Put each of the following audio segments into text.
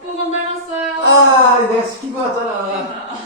박보검 닮았어요. 아, 내가 시킨 거 같잖아.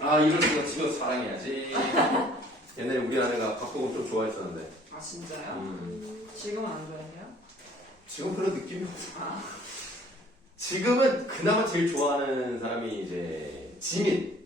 아, 이럴 수가 집에서 자랑해야지. 옛날에 우리 아내가 박보검 좀 좋아했었는데. 아 진짜요? 지금은 안 좋아해요? 지금 별로 느낌이 없어. 아. 지금은 그나마 제일 좋아하는 사람이 이제 지민.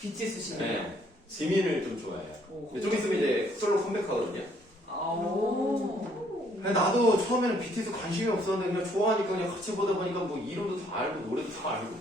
BTS 씨. 네, 지민을 좀 좋아해요. 오. 좀 있으면 이제 솔로 컴백하거든요. 오. 근데 나도 처음에는 BTS 관심이 없었는데 그냥 좋아하니까 그냥 같이 보다 보니까 뭐 이름도 다 알고 노래도 다 알고.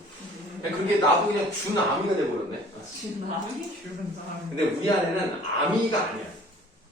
그냥 그게 나도 그냥 준아미가 돼버렸네. 진아미? 그런 사람. 근데 우리 아내는 아미가 아니야.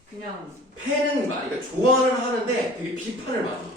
그냥 팬은 그러니까 좋아는 하는데 되게 비판을 많이 해.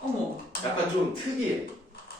어머. 약간 좀 특이해.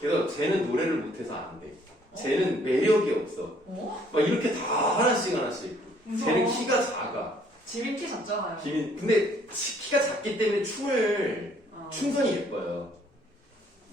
그래서 쟤는 노래를 못해서 안 돼. 쟤는 매력이 없어. 어? 막 이렇게 다 하나씩 하나씩. 무서워. 쟤는 키가 작아. 지민 키 작잖아요. 근데 키가 작기 때문에 춤을 춤선이 예뻐요.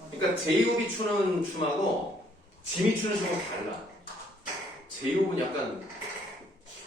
그러니까 제이홉이 추는 춤하고 지미 추는 춤은 달라. 제이홉은 약간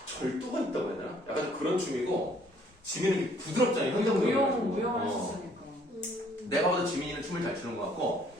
절도가 있다고 해야 되나? 약간 좀 그런 춤이고 지민은 이렇게 부드럽잖아요. 현정적으로. 무용하셨으니까. 내가 봐도 지민이는 춤을 잘 추는 것 같고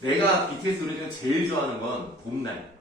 내가 BTS 노래 중에 제일 좋아하는 건 봄날.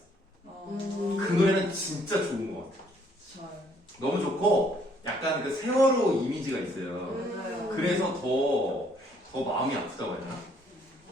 그 노래는 진짜 좋은 것 같아. 좋아요. 너무 좋고 약간 그 세월호 이미지가 있어요. 맞아요. 그래서 더 마음이 아프다고 해야 되나?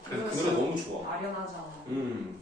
그래서 그 노래 너무 좋아. 아련하잖아.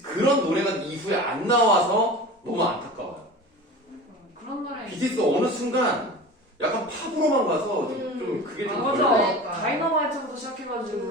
그런 노래가 이후에 안 나와서 너무 안타까워요. 그런 노래. BTS가 어느 순간 약간 팝으로만 가서 좀 그게 좀 맞아. 걸려. 다이너마이트부터 시작해가지고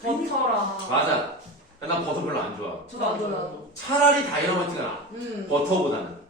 버터랑. 맞아. 난 버터 별로 안 좋아. 저도 안 좋아요. 차라리 다이너마이트가 나아. 버터보다는.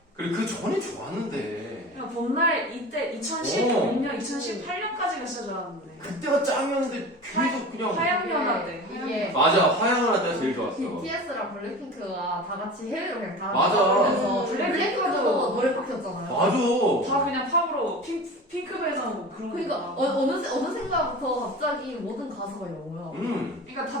그리고 그 전에 좋았는데. 그냥 봄날 이때 2016년, 2018년까지가 진짜 좋았는데. 그때가 짱이었는데 계속 그냥. 화양연화 때. 이게 맞아. 화양연화 때가 제일 좋았어. BTS랑 블랙핑크가 다 같이 해외로 그냥 다 맞아. 나가면서 블랙핑크도 블랙핑크도 노래 바뀌었잖아요. 맞아. 다 그냥 팝으로 핑크 배정 그런 그러니까 거. 어느 생각부터 갑자기 모든 가사가 영어야. 그러니까 다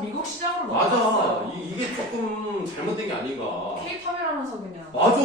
미국 시장으로 맞아. 넘어갔어요. 이게 조금 잘못된 게 아닌가. K-팝이라면서 그냥. 맞아.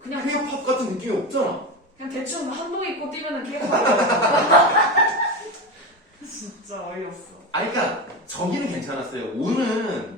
그냥 K-팝 같은 느낌이 없잖아. 그냥 대충 한복 입고 뛰면은 K-팝. 진짜 어이없어. 아니, 그니까, 저기는 괜찮았어요.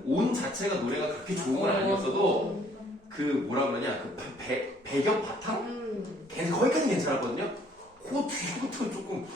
온 자체가 노래가 그렇게 좋은 건 아니었어도, 그, 뭐라 그러냐, 그, 배경 바탕? 거기까지 괜찮았거든요? 그 뒤부터 조금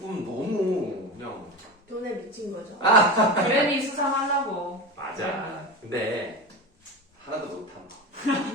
너무, 그냥. 돈에 미친 거죠. 그래미 수상하려고. 맞아. 근데, 하나도 못함.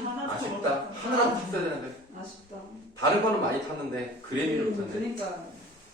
하나도 아쉽다. 못했다. 하나도 탔어야 되는데. 아쉽다. 다른 거는 많이 탔는데, 그래미를 못탔네. 그러니까.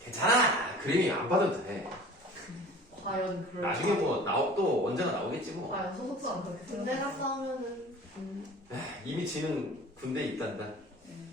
괜찮아. 그래미 안 받아도 돼. 과연 그럴 나중에 뭐, 또 언제나 나오겠지 뭐. 과연 소속도 안 되게 군대 갔다 오면은 이미 지는 군대에 있단다.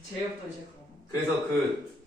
제협도 이제 가고. 그래서 그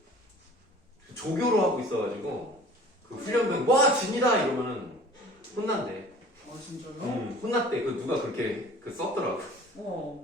조교로 하고 있어가지고 그 훈련병 와 진이다 이러면은 혼난대. 진짜요? 혼났대. 그 누가 그렇게 그 썼더라고.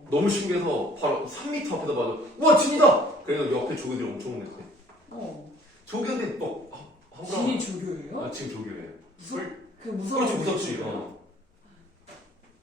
너무 신기해서 바로 3m 앞에다 봐도 와 진이다. 그래서 옆에 조교들이 엄청 혼냈대. 조교인데 또 진이 조교예요? 아 지금 조교예요. 그 무서운. 그렇지 무섭지. 조교예요?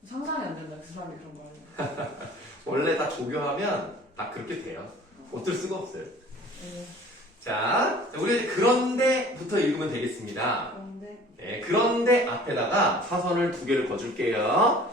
상상이 안 된다 그 사람이 그런 거. 원래 다 조교하면 다 그렇게 돼요. 어쩔 수가 없어요. 자, 우리 이제 그런데부터 읽으면 되겠습니다. 그런데 네, 그런데 앞에다가 사선을 2개를 그어줄게요.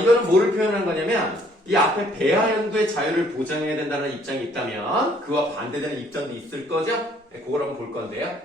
이거는 뭐를 표현한 거냐면 이 앞에 배하연구의 자유를 보장해야 된다는 입장이 있다면 그와 반대되는 입장도 있을 거죠? 네, 그걸 한번 볼 건데요.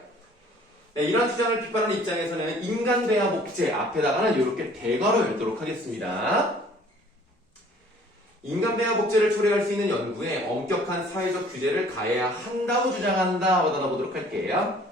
네, 이런 주장을 비판하는 입장에서는 인간 배하 복제 앞에다가는 이렇게 대괄호 열도록 하겠습니다. 인간 배하 복제를 초래할 수 있는 연구에 엄격한 사회적 규제를 가해야 한다고 주장한다. 받아보도록 할게요.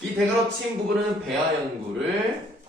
이 대괄호 친 부분은 배하 연구를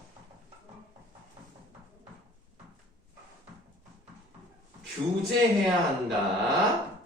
규제해야 한다.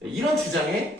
이런 주장에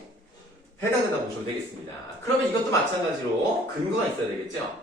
해당된다 보시면 되겠습니다. 그러면 이것도 마찬가지로 근거가 있어야 되겠죠?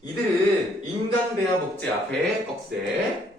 이들은 인간 배하 복제 앞에 꺽쇠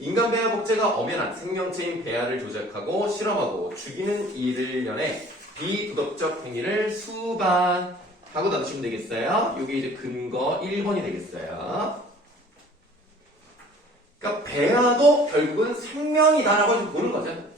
인간 배하 복제가 엄연한 생명체인 배하를 조작하고 실험하고 죽이는 이를 연해 비도덕적 행위를 수반하고 놔두시면 되겠어요. 이게 이제 근거 1번이 되겠어요. 그러니까 배하도 결국은 생명이다라고 보는 거죠.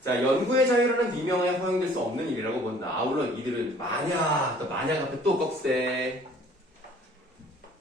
자, 연구의 자유로는 미명에 허용될 수 없는 일이라고 본다. 아울러 이들은 만약 앞에 또 꺽쇠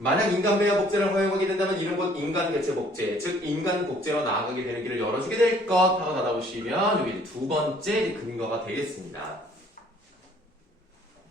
만약 인간 배아 복제를 허용하게 된다면 이는 곧 인간 개체 복제, 즉 인간 복제로 나아가게 되는 길을 열어주게 될 것 하고 닫아보시면 여기 두 번째 근거가 되겠습니다.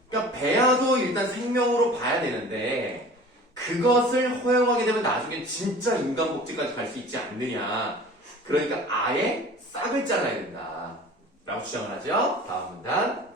그러니까 배아도 일단 생명으로 봐야 되는데 그것을 허용하게 되면 나중에 진짜 인간 복제까지 갈 수 있지 않느냐. 그러니까 아예 싹을 잘라야 된다 라고 주장을 하죠. 다음 문단.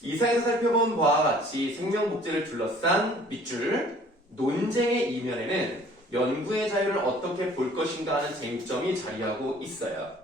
이상에서 살펴본 바와 같이 생명 복제를 둘러싼 밑줄 논쟁의 이면에는 연구의 자유를 어떻게 볼 것인가 하는 쟁점이 자리하고 있어요.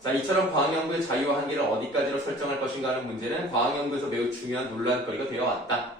자, 이처럼 과학연구의 자유와 한계를 어디까지로 설정할 것인가 하는 문제는 과학연구에서 매우 중요한 논란거리가 되어왔다.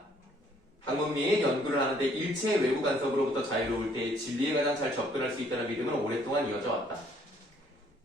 학문 및 연구를 하는데 일체의 외부 간섭으로부터 자유로울 때 진리에 가장 잘 접근할 수 있다는 믿음은 오랫동안 이어져 왔다.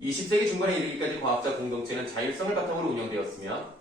20세기 중반에 이르기까지 과학자 공동체는 자율성을 바탕으로 운영되었으며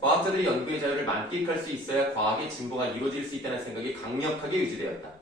과학자들이 연구의 자유를 만끽할 수 있어야 과학의 진보가 이루어질 수 있다는 생각이 강력하게 유지되었다.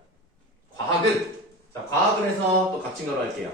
과학을 해서 또 각진가로 할게요.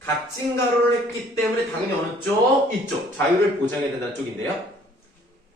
각진가로를 했기 때문에 당연히 어느 쪽? 이쪽. 자유를 보장해야 된다는 쪽인데요.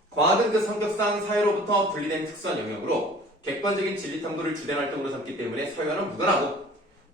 과학은 그 성격상 사회로부터 분리된 특수한 영역으로 객관적인 진리 탐구를 주된 활동으로 삼기 때문에 사회와는 무관하고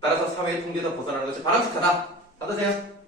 따라서 사회의 통제에서 벗어나는 것이 바람직하다. 받으세요.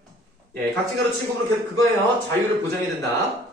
예, 각진가로 친구로 그거예요. 자유를 보장해야 된다.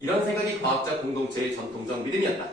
이런 생각이 과학자 공동체의 전통적 믿음이었다.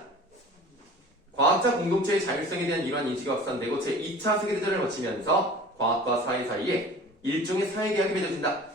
과학자 공동체의 자율성에 대한 이러한 인식이 확산되고 제2차 세계대전을 거치면서 과학과 사회 사이에 일종의 사회계약이 맺어진다.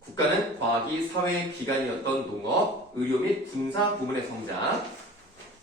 국가는 과학이 사회의 기관이었던 농업, 의료 및 군사 부문의 성장,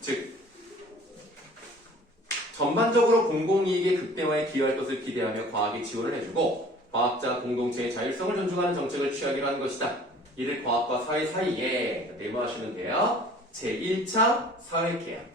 즉 전반적으로 공공이익의 극대화에 기여할 것을 기대하며 과학에 지원을 해주고 과학자 공동체의 자율성을 존중하는 정책을 취하기로 한 것이다. 이를 과학과 사회 사이에 메모하시면 돼요. 제1차 사회계약.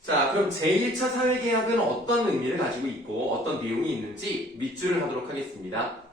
자, 그럼 제1차 사회계약은 어떤 의미를 가지고 있고 어떤 내용이 있는지 밑줄을 하도록 하겠습니다.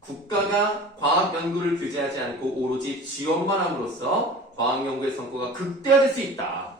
국가가 과학 연구를 규제하지 않고 오로지 지원만 함으로써 과학 연구의 성과가 극대화될 수 있다.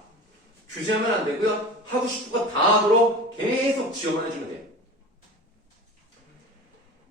규제하면 안 되고요. 하고 싶은 거 다 하도록 계속 지원만 해주면 돼요.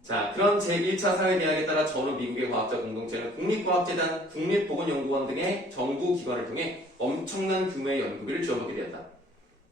자, 그런 제1차 사회계약에 따라 전후 미국의 과학자 공동체는 국립과학재단, 국립보건연구원 등의 정부 기관을 통해 엄청난 규모의 연구비를 지원받게 되었다.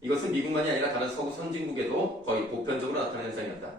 이것은 미국만이 아니라 다른 서구 선진국에도 거의 보편적으로 나타나는 현상이었다.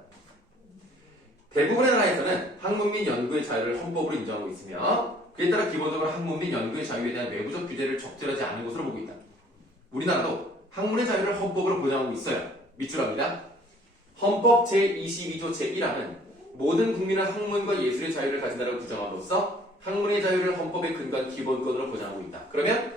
대부분의 나라에서는 학문 및 연구의 자유를 헌법으로 인정하고 있으며 그에 따라 기본적으로 학문 및 연구의 자유에 대한 외부적 규제를 적절하지 않은 것으로 보고 있다. 우리나라도 학문의 자유를 헌법으로 보장하고 있어요. 밑줄합니다. 헌법 제22조 제1항은 모든 국민은 학문과 예술의 자유를 가진다고 규정함으로써 학문의 자유를 헌법에 근거한 기본권으로 보장하고 있다. 그러면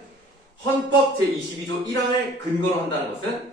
헌법 제22조 1항을 근거로 한다는 것은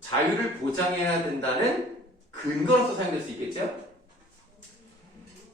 자유를 보장해야 된다는 근거로서 사용될 수 있겠죠?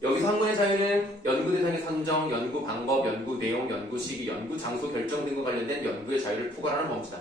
여기서 학문의 자유는 연구 대상의 선정, 연구 방법, 연구 내용, 연구 시기, 연구 장소 결정 등과 관련된 연구의 자유를 포괄하는 범주다.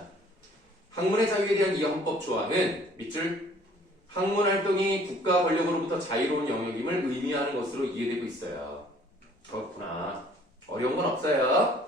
학문의 자유에 대한 이 헌법 조항은 밑줄 학문 활동이 국가 권력으로부터 자유로운 영역임을 의미하는 것으로 이해되고 있어요. 그렇구나. 어려운 건 없어요.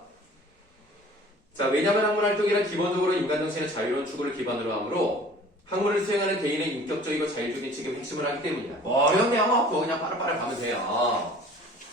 자, 왜냐하면 학문 활동이란 기본적으로 인간 정신의 자유로운 추구를 기반으로 하므로 학문을 수행하는 개인의 인격적이고 자율적인 책임을 핵심을 하기 때문이다. 뭐 어려운 내용 없고 그냥 빠르빠르 가면 돼요.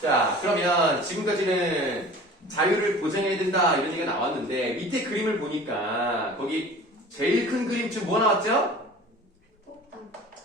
자, 그러면 지금까지는 자유를 보장해야 된다 이런 얘기가 나왔는데 밑에 그림을 보니까 거기 제일 큰 그림쯤 뭐 나왔죠?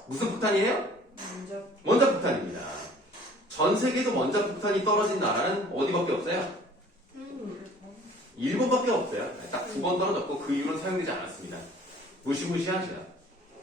무슨 폭탄이에요? 원자 폭탄입니다. 전 세계에서 원자 폭탄이 떨어진 나라는 어디밖에 없어요? 일본밖에 없어요. 딱 2번 떨어졌고 그 이후로는 사용되지 않았습니다. 무시무시하죠.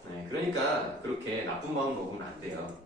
네, 그러니까 그렇게 나쁜 마음 먹으면 안 돼요.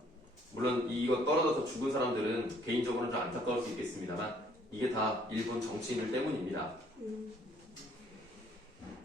물론 이거 떨어져서 죽은 사람들은 개인적으로는 좀 안타까울 수 있겠습니다만 이게 다 일본 정치인들 때문입니다.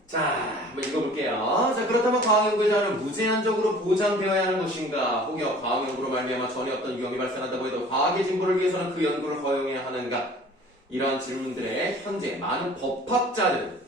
자, 한번 읽어볼게요. 자, 그렇다면 과학연구의 자유는 무제한적으로 보장되어야 하는 것인가? 혹여 과학연구로 말미암아 전에 어떤 위험이 발생한다고 해도 과학의 진보를 위해서는 그 연구를 허용해야 하는가? 이러한 질문들에 현재 많은 법학자들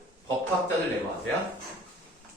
내놓으세요.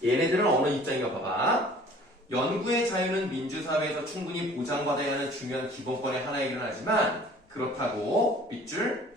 얘네들은 어느 입장인가 봐봐. 연구의 자유는 민주사회에서 충분히 보장받아야 하는 중요한 기본권의 하나이긴 하지만 그렇다고 밑줄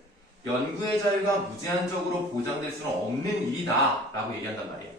연구의 자유가 무제한적으로 보장될 수는 없는 일이다 라고 얘기한단 말이에요.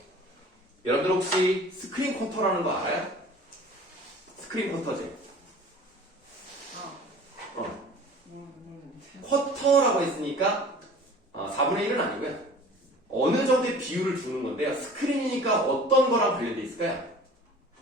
여러분들 혹시 스크린 쿼터라는 거 알아요? 스크린 쿼터제. 쿼터라고 했으니까 4분의 1은 아니고요. 어느 정도의 비율을 두는 건데요. 스크린이니까 어떤 거랑 관련돼 있을까요?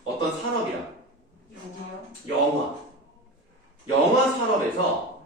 어떤 산업이랑? 영어요? 영화 산업에서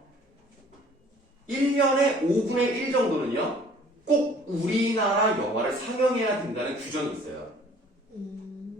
1년에 5분의 1 정도는요, 꼭 우리나라 영화를 상영해야 된다는 규정이 있어요.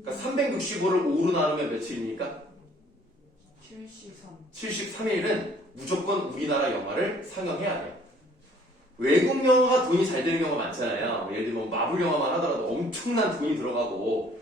그러니까 365를 5로 나누면 며칠입니까? 73. 73일은 무조건 우리나라 영화를 상영해야 돼요. 외국 영화가 돈이 잘 되는 경우가 많잖아요. 예를 들면 마블 영화만 하더라도 엄청난 돈이 들어가고,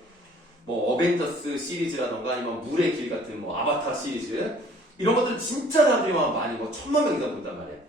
뭐 어벤져스 시리즈라던가 아니면 물의 길 같은 뭐 아바타 시리즈 이런 것들 진짜 사람들이 많이 뭐 1000만 명 이상 본단 말이에요.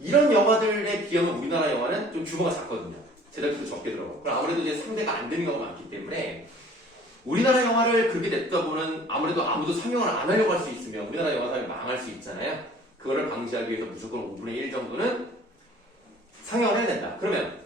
이런 영화들에 비하면 우리나라 영화는 좀 규모가 작거든요. 제작비도 적게 들어가고. 그럼 아무래도 이제 상대가 안 되는 경우가 많기 때문에 우리나라 영화를 그렇게 냈다 보면 아무래도 아무도 상영을 안 하려고 할 수 있으면 우리나라 영화 사업이 망할 수 있잖아요. 그거를 방지하기 위해서 무조건 5분의 1 정도는 상영을 해야 된다. 그러면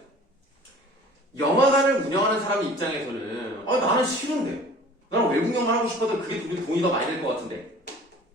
영화관을 운영하는 사람 입장에서는 나는 싫은데 나는 외국 영화를 하고 싶어도 그게 돈이 더 많이 될 것 같은데,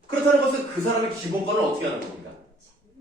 그렇다는 것은 그 사람의 기본권을 어떻게 하는 겁니까?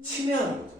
침해하는 거죠.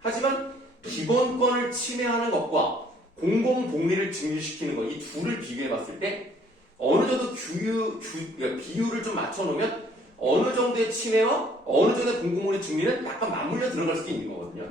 하지만 기본권을 침해하는 것과 공공복리를 증진시키는 것, 이 둘을 비교해 봤을 때 어느 정도 그러니까 비율을 좀 맞춰놓으면 어느 정도의 침해와 어느 정도의 공공복리 증진은 약간 맞물려 들어갈 수 있는 거거든요.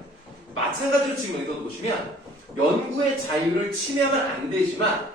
마찬가지로 지금 여기서 보시면 연구의 자유를 침해하면 안 되지만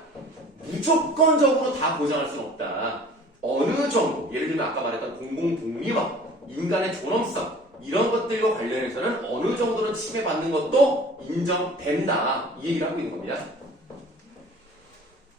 무조건적으로 다 보장할 수는 없다. 어느 정도, 예를 들면 아까 말했던 공공복리와 인간의 존엄성 이런 것들과 관련해서는 어느 정도는 침해받는 것도 인정된다. 이 얘기를 하고 있는 겁니다.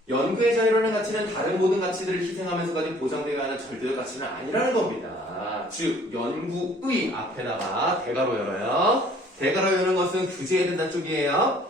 연구의 자유라는 가치는 다른 모든 가치들을 희생하면서까지 보장되어야 하는 절대적 가치는 아니라는 겁니다. 즉 연구의 앞에다가 대괄호 열어요. 대괄호 여는 것은 규제해야 된다는 쪽이에요.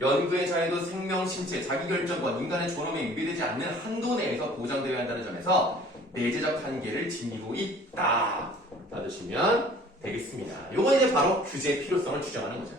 연구의 자유도 생명, 신체, 자기결정과 인간의 존엄에 위배되지 않는 한도 내에서 보장되어야 한다는 점에서 내재적 한계를 지니고 있다. 놔두시면 되겠습니다. 요거 이제 바로 규제의 필요성을 주장하는 거죠.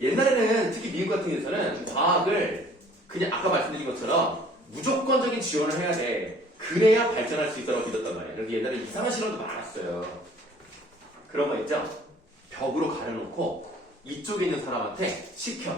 옛날에는 특히 미국 같은 데서는 과학을 그냥 아까 말씀드린 것처럼 무조건적인 지원을 해야 돼. 그래야 발전할 수 있다고 믿었단 말이에요. 그래서 옛날에 이상한 실험도 많았어요. 그런 거 있죠? 벽으로 가려놓고 이쪽에 있는 사람한테 시켜.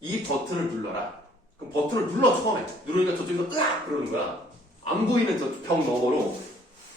이 버튼을 눌러라. 그럼 버튼을 눌러 처음에. 누르니까 저쪽에서 으악! 그러는 거야. 안 보이는 저 벽 너머로.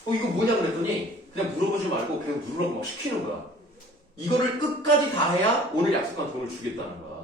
이거 뭐냐 그랬더니 그냥 물어보지 말고 그냥 누르라고 막 시키는 거야. 이거를 끝까지 다 해야 오늘 약속한 돈을 주겠다는 거야.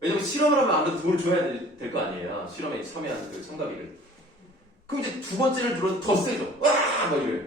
왜냐면 실험을 하면 아무래도 돈을 줘야 될 거 아니에요. 실험에 참여하는 그 참가비를. 그럼 이제 두 번째를 눌러도 더 세죠. 와! 막 이래.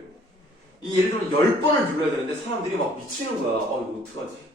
예를 들면 10번을 눌러야 되는데 사람들이 막 미치는 거야. 이거 어떡하지?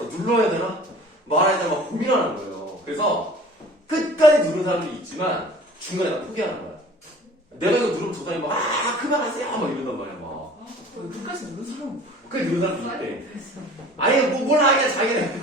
눌러야 되나? 말아야 되나? 막 고민하는 거예요. 그래서 끝까지 누르는 사람도 있지만 중간에 다 포기하는 거야. 내가 이거 누르면 저 사람이 막 그만하세요! 막 이런단 말이야. 막. 끝까지 누른 사람은 끝까지 누르는 사람도 있대. 아니 뭘 하냐 자기는.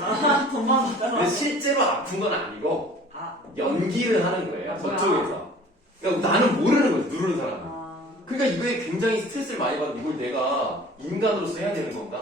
돈만 받다가. 근데 실제로 아픈 건 아니고 연기를 하는 거예요. 저쪽에서. 그러니까 나는 모르는 거지. 누르는 사람은. 그러니까 이거에 굉장히 스트레스를 많이 받고 이걸 내가 인간으로서 해야 되는 건가?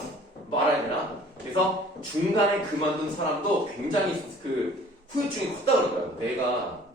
말아야 되나? 그래서 중간에 그만둔 사람도 굉장히 그 후유증이 컸다 그러더라고요. 내가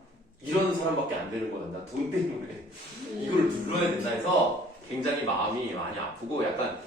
이런 사람밖에 안 되는 거야. 나 돈 때문에 이거를 눌러야 된다 해서 굉장히 마음이 많이 아프고 약간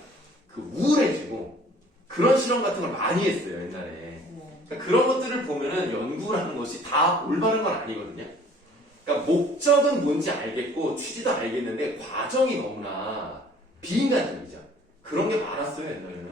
그 우울해지고 그런 실험 같은 걸 많이 했어요. 옛날에. 그러니까 그런 것들을 보면은 연구라는 것이 다 올바른 건 아니거든요. 그러니까 목적은 뭔지 알겠고 취지도 알겠는데 과정이 너무나 비인간적이죠. 그런 게 많았어요. 옛날에는.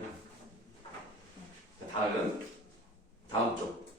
다음 쪽.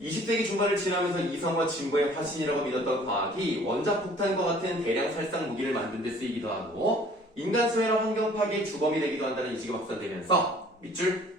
20세기 중반을 지나면서 이성과 진보의 화신이라고 믿었던 과학이 원자폭탄과 같은 대량 살상 무기를 만든 데 쓰이기도 하고 인간 수해나 환경 파괴의 주범이 되기도 한다는 인식이 확산되면서 밑줄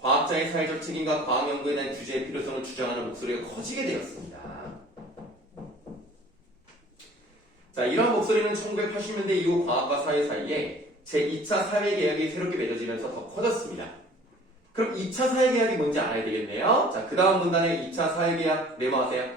과학자의 사회적 책임과 과학 연구에 대한 규제의 필요성을 주장하는 목소리가 커지게 되었습니다. 자, 이러한 목소리는 1980년대 이후 과학과 사회 사이에 제2차 사회계약이 새롭게 맺어지면서 더 커졌습니다. 그럼 2차 사회계약이 뭔지 알아야 되겠네요. 자, 그 다음 문단에 2차 사회계약 메모하세요.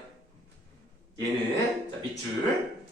얘는 자, 밑줄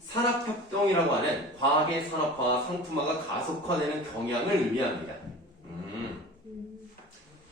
산업협동이라고 하는 과학의 산업화와 상품화가 가속화되는 경향을 의미합니다.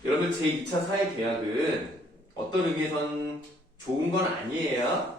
여러분 제2차 사회계약은 어떤 의미에선 좋은 건 아니에요.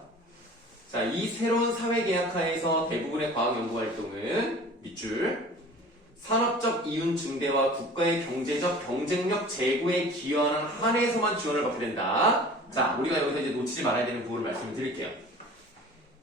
자, 이 새로운 사회계약하에서 대부분의 과학연구활동은 밑줄 산업적 이윤 증대와 국가의 경제적 경쟁력 제고에 기여하는 한에서만 지원을 받게 된다. 자, 우리가 여기서 이제 놓치지 말아야 되는 부분을 말씀을 드릴게요.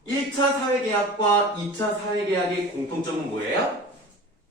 1차 사회계약과 2차 사회계약의 공통점은 뭐예요?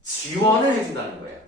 지원을 해준다는 거예요.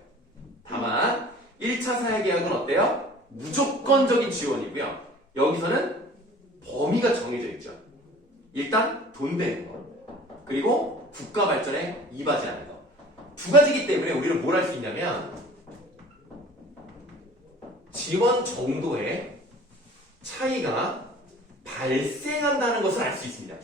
다만 1차 사회계약은 어때요? 무조건적인 지원이고요. 여기서는 범위가 정해져 있죠. 일단 돈 되는 거, 그리고 국가 발전에 이바지하는 거. 두 가지이기 때문에 우리는 뭘 할 수 있냐면 지원 정도의 차이가 발생한다는 것을 알 수 있습니다.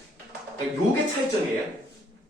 그러니까 요게 차이점이에요.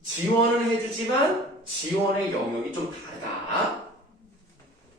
지원을 해주지만 지원의 영역이 좀 다르다.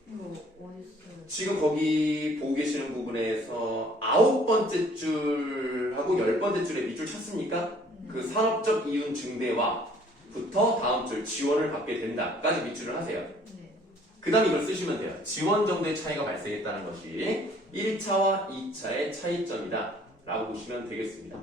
이거 어딨어요? 지금 거기 보고 계시는 부분에서 9번째 줄하고 10번째 줄에 밑줄 쳤습니까? 그 산업적 이윤 증대와 부터 다음 줄 지원을 받게 된다까지 밑줄을 하세요. 네. 그 다음에 이걸 쓰시면 돼요. 지원 정도의 차이가 발생했다는 것이 1차와 2차의 차이점이다 라고 보시면 되겠습니다.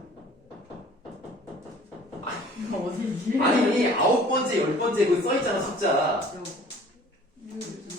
이거 어디 아니 9번째 10번째 그 써있잖아 숫자.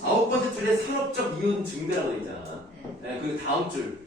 9번째 줄에 산업적 이윤 증대라고 되어 있잖아. 네, 그 다음 줄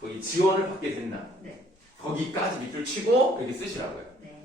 거기 지원을 받게 된다. 네. 거기까지 밑줄 치고 이렇게 쓰시라고요. 네.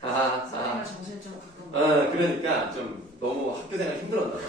사회가 정신적으로 가까운 그러니까 좀 너무 학교 생활 힘들었나 봐.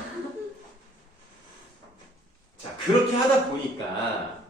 자, 그렇게 하다 보니까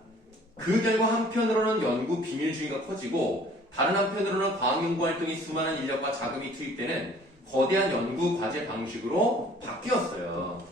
그 결과 한편으로는 연구 비밀주의가 커지고 다른 한편으로는 과학연구 활동이 수많은 인력과 자금이 투입되는 거대한 연구 과제 방식으로 바뀌었어요.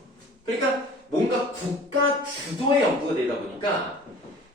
그러니까 뭔가 국가 주도의 연구가 되다 보니까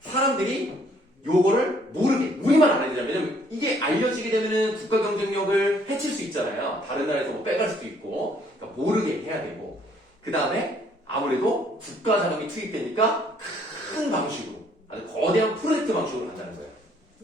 사람들이 요거를 모르게 우리만 알아야 되잖아요. 왜냐면 이게 알려지게 되면은 국가 경쟁력을 해칠 수 있잖아요. 다른 나라에서 뭐 빼갈 수도 있고. 그러니까 모르게 해야 되고. 그 다음에 아무래도 국가 자금이 투입되니까 큰 방식으로 아주 거대한 프로젝트 방식으로 간다는 거예요.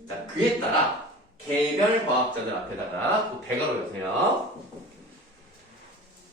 자, 그에 따라 개별 과학자들 앞에다가 또 대괄호 여세요.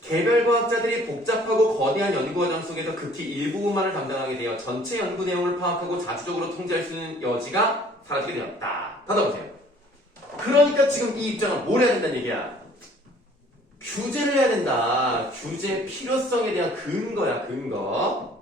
개별 과학자들이 복잡하고 거대한 연구 과정 속에서 극히 일부분만을 담당하게 되어 전체 연구 내용을 파악하고 자주적으로 통제할 수 있는 여지가 사라지게 되었다. 받아보세요. 그러니까 지금 이 입장은 뭘 해야 된다는 얘기야? 규제를 해야 된다. 규제 필요성에 대한 근거야, 근거.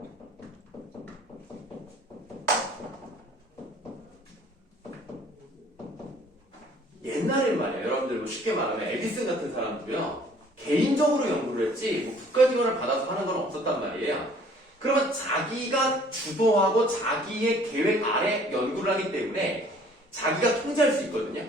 옛날엔 말이야. 여러분들 뭐 쉽게 말하면 에디슨 같은 사람도요. 개인적으로 연구를 했지 뭐 국가 지원을 받아서 하는 건 없었단 말이에요. 그러면 자기가 주도하고 자기의 계획 아래 연구를 하기 때문에 자기가 통제할 수 있거든요.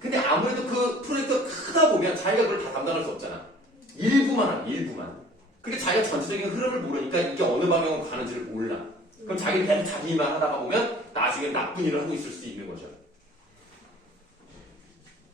근데 아무래도 그 프로젝트가 크다 보면 자기가 그걸 다 담당할 수 없잖아. 일부만 하면 일부만. 그러니까 자기가 전체적인 흐름을 모르니까 이게 어느 방향으로 가는지를 몰라. 그럼 자기는 계속 자기 일만 하다가 보면 나중에 나쁜 일을 하고 있을 수 있는 거죠.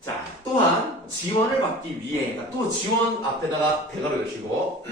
자, 또한 지원을 받기 위해, 그러니까 또 지원 앞에다가 대괄호 여시고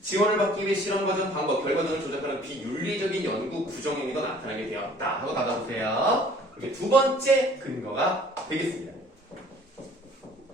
지원을 받기 위해 실험 과정, 방법, 결과 등을 조작하는 비윤리적인 연구 구정 행위가 나타나게 되었다 하고 받아보세요. 그게 두 번째 근거가 되겠습니다.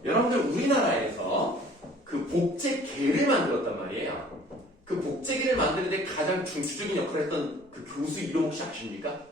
여러분들 우리나라에서 그 복제계를 만들었단 말이에요. 그 복제계를 만드는데 가장 중추적인 역할을 했던 그 교수 이름 혹시 아십니까?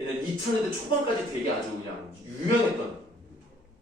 얘는 2000년대 초반까지 되게 아주 그냥 유명했던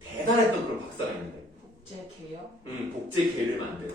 대단했던 그런 박사가 있는데 제 개요? 복제계를 만든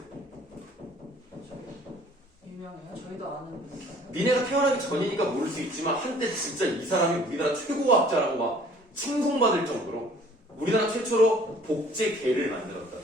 유명해요? 저희도 아는 분인가요? 니네가 태어나기 전이니까 모를 수 있지만 한때 진짜 이 사람이 우리나라 최고 과학자라고 막 칭송받을 정도로 우리나라 최초로 복제계를 만들었던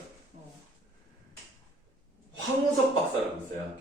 황우석 박사라고 있어요.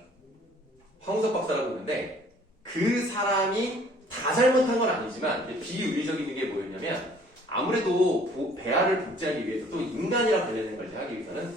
황우석 박사라고 있는데 그 사람이 다 잘못한 건 아니지만 비윤리적인 게 뭐였냐면 아무래도 배아를 복제하기 위해서 또 인간이랑 관련된 걸 하기 위해서는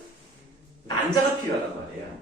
난자가 필요하단 말이에요.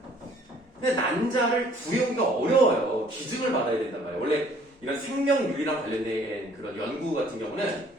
근데 난자를 구해오기가 어려워요. 기증을 받아야 된단 말이에요. 원래 이런 생명윤리랑 관련된 그런 연구 같은 경우는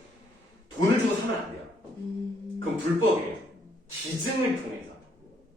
돈을 주고 사면 안 돼요. 그건 불법이에요. 기증을 통해서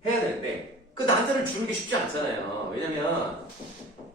해야 되는데 그 난자를 주는 게 쉽지 않잖아요. 왜냐면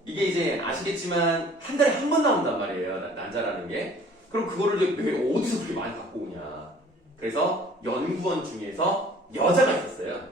이게 이제 아시겠지만 한 달에 한 번 나온단 말이에요. 난자라는 게. 그럼 그거를 이제 어디서 그렇게 많이 갖고 오냐. 그래서 연구원 중에서 여자가 있었어요.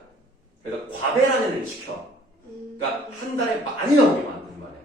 그래서 과배란을 시켜. 그러니까 한 달에 많이 나오게 만드는 말이에요.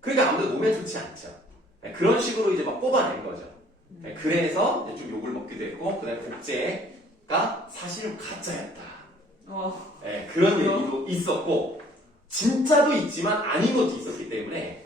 그러니까 아무래도 몸에 좋지 않죠. 그런 식으로 이제 막 뽑아낸 거죠. 그래서 이제 좀 욕을 먹기도 했고, 그 다음에 복제가 사실은 가짜였다. 예, 그런 얘기도 있었고 진짜도 있지만 아닌 것도 있었기 때문에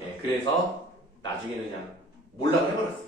예, 그래서 나중에는 그냥 몰락을 해버렸어요.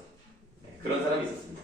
예, 그런 사람이 있었습니다.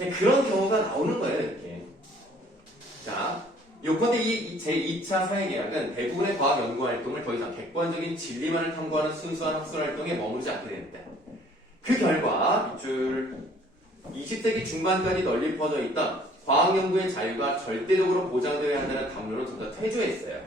예, 그런 경우가 나오는 거예요. 이렇게. 자, 요컨대 이 제2차 사회계약은 대부분의 과학 연구 활동을 더 이상 객관적인 진리만을 탐구하는 순수한 학술 활동에 머무르지 않게 됩니다. 그 결과 밑줄 20세기 중반까지 널리 퍼져 있던 과학 연구의 자유가 절대적으로 보장되어야 한다는 담론은 점차 퇴조했어요.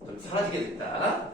좀 사라지게 됐다.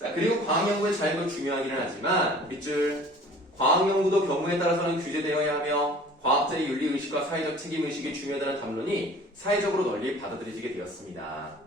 자, 그리고 과학 연구의 자유가 중요하기는 하지만 밑줄 과학 연구도 경우에 따라서는 규제되어야 하며 과학자의 윤리의식과 사회적 책임의식이 중요하다는 담론이 사회적으로 널리 받아들여지게 되었습니다.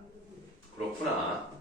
그렇구나.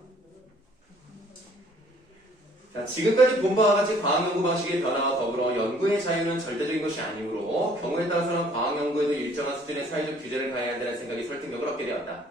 자, 지금까지 본 바와 같이 과학연구 방식의 변화와 더불어 연구의 자유는 절대적인 것이 아니므로 경우에 따라서는 과학연구에도 일정한 수준의 사회적 규제를 가해야 한다는 생각이 설득력을 얻게 되었다.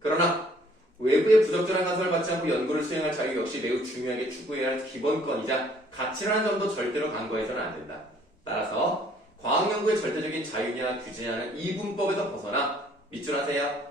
그러나 외부의 부적절한 간섭을 받지 않고 연구를 수행할 자유 역시 매우 중요하게 추구해야 할 기본권이자 가치라는 점도 절대로 간과해서는 안 된다. 따라서 과학연구의 절대적인 자유냐 규제냐는 이분법에서 벗어나 밑줄하세요.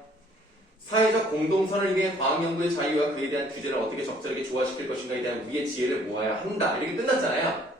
사회적 공동선을 위해 과학연구의 자유와 그에 대한 규제를 어떻게 적절하게 조화시킬 것인가에 대한 우리의 지혜를 모아야 한다. 이렇게 끝났잖아요.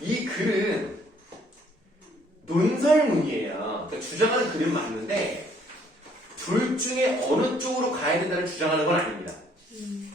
이 글은 논설문이에요. 그러니까 주장하는 글은 맞는데 둘 중에 어느 쪽으로 가야 된다는 주장하는 건 아닙니다.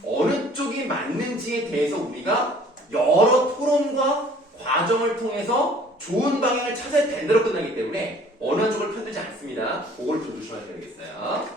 어느 쪽이 맞는지에 대해서 우리가 여러 토론과 과정을 통해서 좋은 방향을 찾아야 된 대로 끝나기 때문에 어느 한쪽을 편들지 않습니다. 그걸 좀 조심하셔야 되겠어요.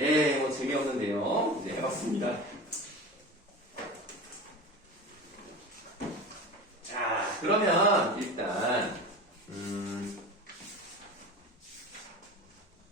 예, 뭐 재미없는데요. 이제 해봤습니다.